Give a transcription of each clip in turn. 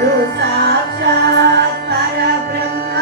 गुरु साक्षात् परब्रह्म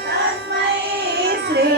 तस्मै श्री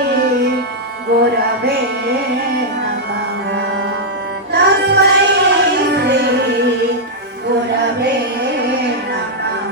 गुरवे नमः। तस्मै श्री गुरवे नमः।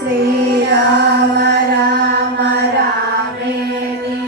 श्रीराम राम रामेति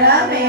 रमे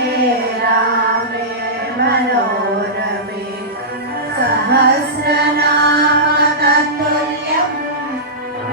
रामे मनोरमे सहस्रनाम तत्तुल्यं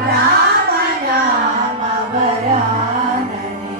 राम नाम वरानने।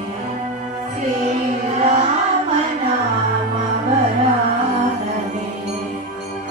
श्रीराम नाम वरानने।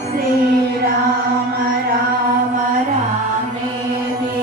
श्रीराम राम रामेति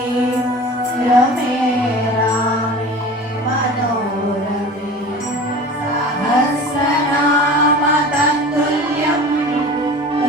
रमे रामे मनोरमे सहस्रनाम तत्तुल्यं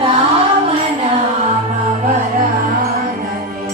राम नाम वरानने।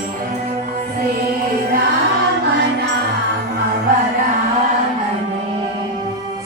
श्रीराम नाम वरानने।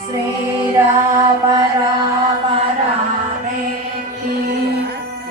श्रीराम राम रामेति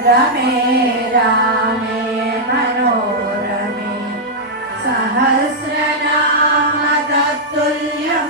रमे रामे मनोरमे सहस्रनाम तत्तुल्यं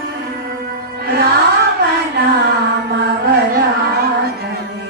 राम नाम वरानने।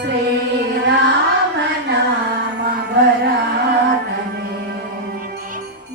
श्रीराम नाम वरानने।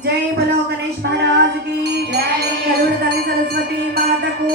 जय बोलो गणेश महाराज की जय। करुण तल्ली सरस्वती माता को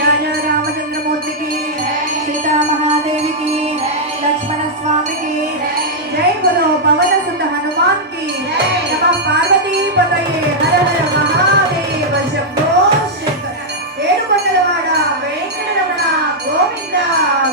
राजा रामचंद्र मूर्ति की, सीता महादेवी की, लक्ष्मण स्वामी की जय। बोलो पवन सुत हनुमान की नमः। पार्वती पतये हर हर महादेव शंभो शंकर। ఏడుకొండలవాడ వెంకటరమణ గోవింద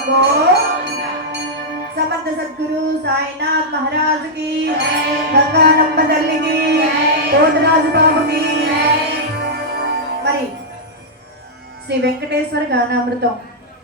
గోవింద। समर्थ सद्गुरु साईनाथ महाराज की, गंगा नंब तल्ली की, తోటరాజు బాబు की। మరి శ్రీ వెంకటేశ్వర గానామృతం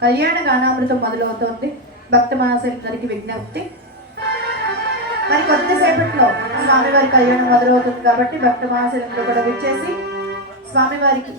కళ్యాణ గానామృతం మొదలవుతోంది। భక్త మహాశయులందరికీ విజ్ఞప్తి, మరి కొద్దిసేపట్లో స్వామివారి కళ్యాణం మొదలవుతుంది కాబట్టి భక్త మహాశయులందరూ కూడా విచ్చేసి స్వామివారికి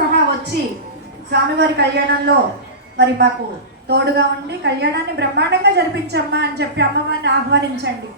సహా వచ్చి స్వామివారి కళ్యాణంలో మరి మాకు తోడుగా ఉండి కళ్యాణాన్ని బ్రహ్మాండంగా జరిపించమ్మా అని చెప్పి అమ్మవారిని ఆహ్వానించండి।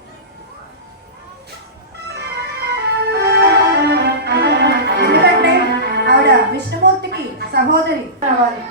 ఎందుకంటే ఆవిడ విష్ణుమూర్తికి సహోదరి కావాలి।